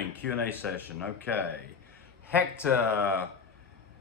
morning, Q&A session. Okay. Hector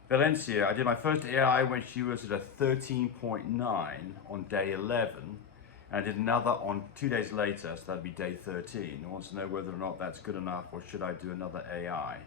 Valencia, I did my first AI when she was at a 13.9 on day 11. And I did another on 2 days later, so that'd be day 13. I wants to know whether or not that's good enough or should I do another AI?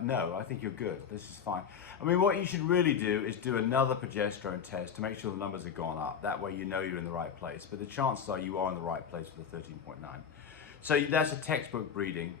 No, I think you're good. This is fine. I mean, what you should really do is do another progesterone test to make sure the numbers have gone up. That way you know you're in the right place. But the chances are you are in the right place with the 13.9. So that's a textbook breeding.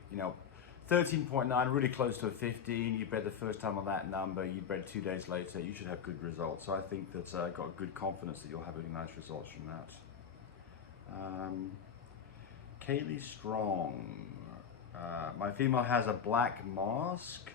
13.9, really close to a 15. You bred the first time on that number. You bred 2 days later. You should have good results. So I think that I've got good confidence that you'll have really nice results from that. Kaylee Strong. My female has a black mask,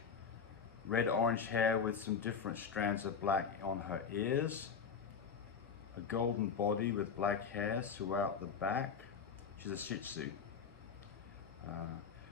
red-orange hair with some different strands of black on her ears, a golden body with black hairs throughout the back. She's a Shih Tzu.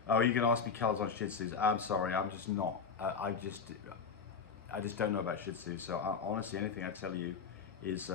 Oh, you can ask me colors on Shih Tzus. I'm sorry, I'm just not. I just don't know about Shih Tzu. So honestly, anything I tell you is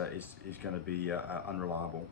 going to be unreliable.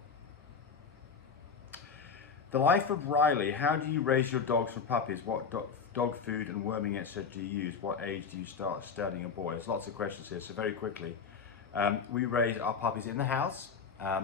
The life of Riley. How do you raise your dogs from puppies? What dog food and worming etc. do you use? What age do you start studying a boy? There's lots of questions here, so very quickly. We raise our puppies in the house.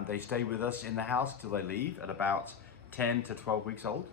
They stay with us in the house till they leave at about 10 to 12 weeks old.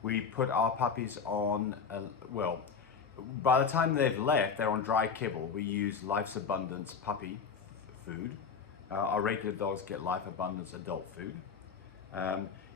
We put our puppies on, well, by the time they've left, they're on dry kibble. We use Life's Abundance puppy food. Our regular dogs get Life Abundance adult food.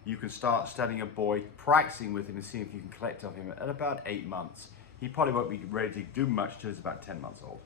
You can start studying a boy, practicing with him and seeing if you can collect off him at about 8 months. He probably won't be ready to do much till he's about 10 months old.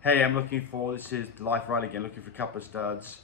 Hey, I'm looking for, this is Life Riley again, looking for a couple of studs.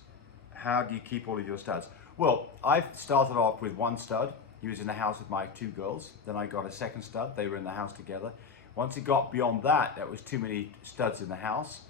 How do you keep all of your studs? Well, I started off with one stud. He was in the house with my 2 girls. Then I got a second stud. They were in the house together. Once it got beyond that, there was too many studs in the house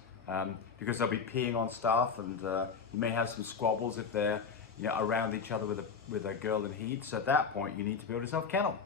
because they'll be peeing on stuff, and you may have some squabbles if they're around each other with a girl in heat. So at that point, you need to build yourself a kennel.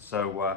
So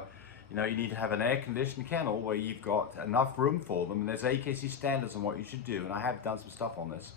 you need to have an air-conditioned kennel where you've got enough room for them, and there's AKC standards on what you should do, and I have done some stuff on this,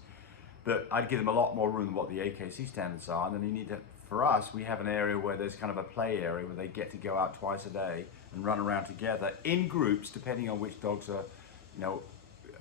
but I'd give them a lot more room than what the AKC standards are. And then you need to, for us, we have an area where there's kind of a play area where they get to go out twice a day and run around together in groups, depending on which dogs are,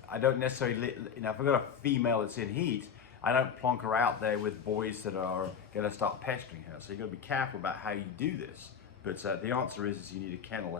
I don't necessarily, if I've got a female that's in heat, I don't plonk her out there with boys that are going to start pestering her. So you've got to be careful about how you do this. But the answer is you need a kennel.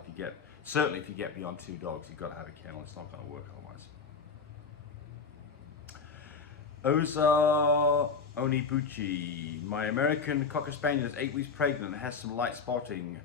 Certainly if you get beyond 2 dogs, you've got to have a kennel. It's not going to work otherwise. Oza Onibuchi. My American Cocker Spaniel is 8 weeks pregnant and has some light spotting.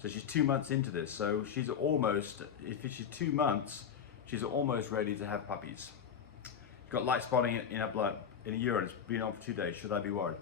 So she's 2 months into this. So she's almost, if she's 2 months, she's almost ready to have puppies. She's got light spotting in her blood, in her urine. It's been on for 2 days. Should I be worried?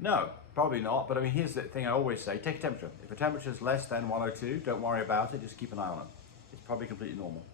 No, probably not. But I mean, here's the thing I always say: take a temperature. If a temperature is less than 102, don't worry about it. Just keep an eye on it. It's probably completely normal.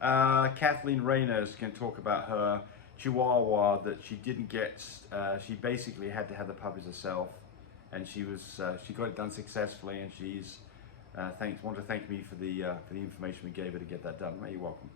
Kathleen Reyners can talk about her Chihuahua that she didn't get. She basically had to have the puppies herself, and she got it done successfully, and she's wanted to thank me for the information we gave her to get that done. You're welcome.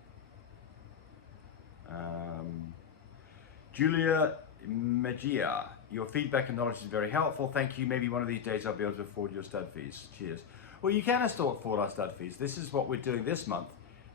Julia Mejia, your feedback and knowledge is very helpful. Thank you. Maybe one of these days I'll be able to afford your stud fees. Cheers. Well, you can afford our stud fees. This is what we're doing this month.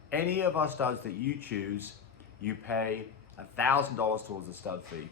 Any of our studs that you choose, you pay $1,000 towards the stud fee.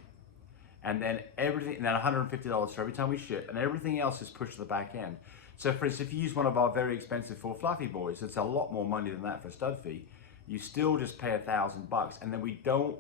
And then everything, and then $150 for every time we ship, and everything else is pushed to the back end. So for instance, if you use one of our very expensive full fluffy boys, it's a lot more money than that for a stud fee. You still just pay $1,000, and then we don't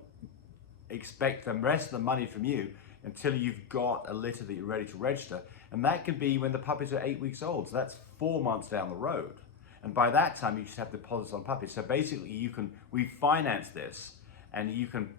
expect the rest of the money from you until you've got a litter that you're ready to register. And that could be when the puppies are 8 weeks old. So that's 4 months down the road. And by that time, you just have deposits on puppies. So basically, we finance this, and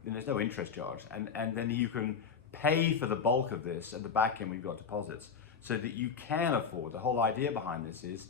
there's no interest charge, and then you can pay for the bulk of this at the back end. We've got deposits, so that you can afford. The whole idea behind this is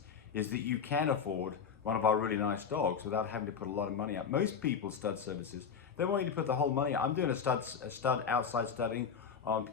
that you can afford one of our really nice dogs without having to put a lot of money up. Most people's stud services, they want you to put the whole money up. I'm doing a stud outside studding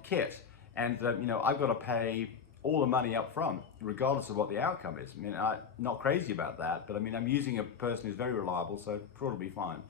kit, and I've got to pay all the money up front, regardless of what the outcome is. I mean, I'm not crazy about that, but I mean, I'm using a person who's very reliable, so it'll probably be fine.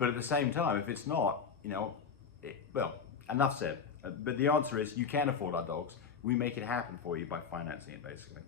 But at the same time, if it's not, well, enough said. But the answer is you can afford our dogs. We make it happen for you by financing it, basically.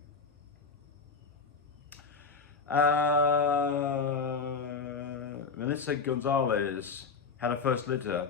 Melissa Gonzalez had her first litter.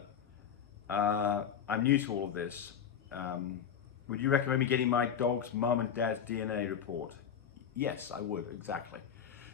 I'm new to all of this. Would you recommend me getting my dog's mum and dad's DNA report? Yes, I would, exactly.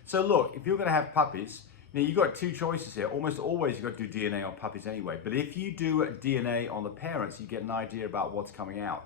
So look, if you're going to have puppies, you've got two choices here. Almost always you've got to do DNA on puppies anyway. But if you do DNA on the parents, you get an idea about what's coming out.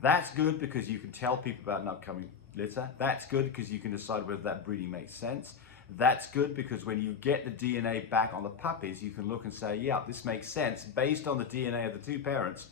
That's good because you can tell people about an upcoming litter. That's good because you can decide whether that breeding makes sense. That's good because when you get the DNA back on the puppies, you can look and say, yeah, this makes sense. Based on the DNA of the two parents,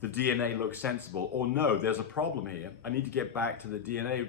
the DNA looks sensible. Or no, there's a problem here. I need to get back to the DNA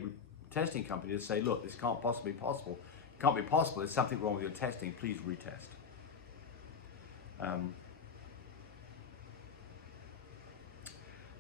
testing company to say, look, this can't possibly be possible. It can't be possible. There's something wrong with your testing. Please retest.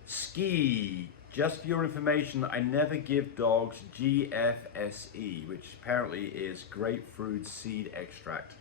Ski. Just for your information, I never give dogs GFSE, which apparently is grapefruit seed extract.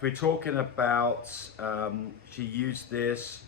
We're talking about, she used this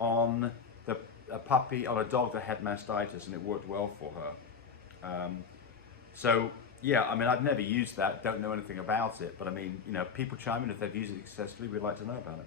on a puppy, on a dog that had mastitis, and it worked well for her. So, yeah, I mean, I've never used that, don't know anything about it, but I mean, people chime in if they've used it successfully, we'd like to know about it.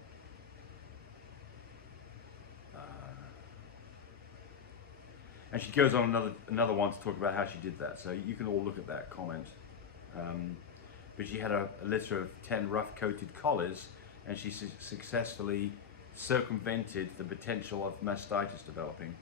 And she goes on another one to talk about how she did that. So you can all look at that comment. But she had a litter of 10 rough-coated collies, and she successfully circumvented the potential of mastitis developing.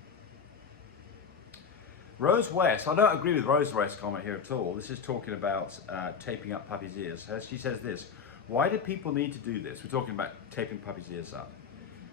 Rose West, I don't agree with Rose West's comment here at all. This is talking about taping up puppies' ears. She says this: why do people need to do this? We're talking about taping puppies' ears up.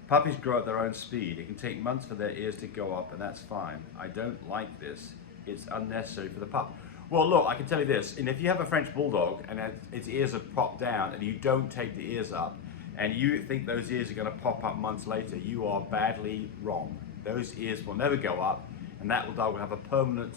Puppies grow at their own speed. It can take months for their ears to go up, and that's fine. I don't like this. It's unnecessary for the pup. Well, look, I can tell you this, and if you have a French Bulldog and its ears are popped down and you don't tape the ears up, and you think those ears are going to pop up months later, you are badly wrong. Those ears will never go up, and that dog will have a permanent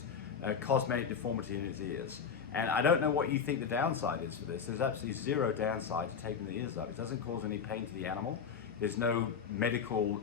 cosmetic deformity in its ears. And I don't know what you think the downside is for this. There's absolutely zero downside to taping the ears up. It doesn't cause any pain to the animal. There's no medical,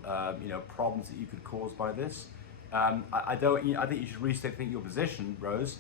problems that you could cause by this. I think you should rethink your position, Rose.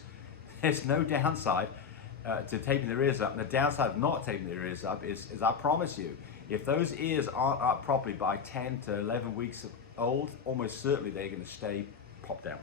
There's no downside to taping their ears up, and the downside of not taping their ears up is I promise you, if those ears aren't up properly by 10 to 11 weeks old, almost certainly they're going to stay popped down.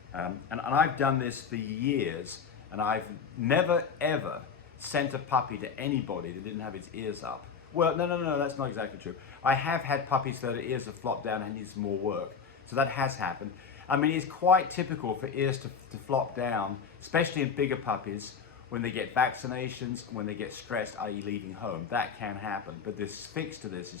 And I've done this for years, and I've never ever sent a puppy to anybody that didn't have its ears up. Well, no, that's not exactly true. I have had puppies that their ears have flopped down and need some more work. So that has happened. I mean, it's quite typical for ears to flop down, especially in bigger puppies, when they get vaccinations, when they get stressed, i.e. leaving home. That can happen. But this fix to this is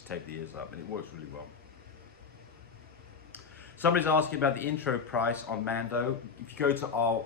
tape the ears up, and it works really well. Somebody's asking about the intro price on Mando. If you go to our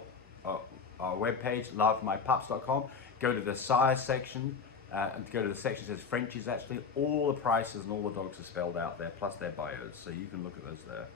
webpage, lovemypups.com, go to the size section, and go to the section that says Frenchies, actually, all the prices and all the dogs are spelled out there, plus their bios, so you can look at those there.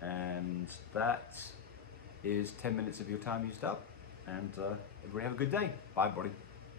And that is 10 minutes of your time used up, and everybody have a good day. Bye, buddy.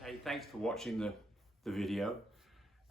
Hey, thanks for watching the video.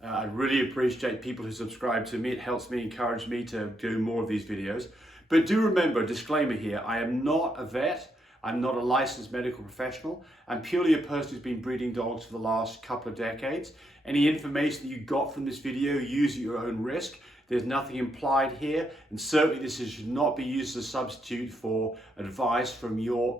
I really appreciate people who subscribe to me. It helps me, encourage me to do more of these videos. But do remember, disclaimer here, I am not a vet. I'm not a licensed medical professional. I'm purely a person who's been breeding dogs for the last couple of decades. Any information that you got from this video, use at your own risk. There's nothing implied here, and certainly this should not be used as a substitute for advice from your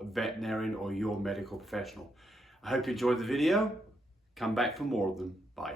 veterinarian or your medical professional. I hope you enjoyed the video. Come back for more of them. Bye.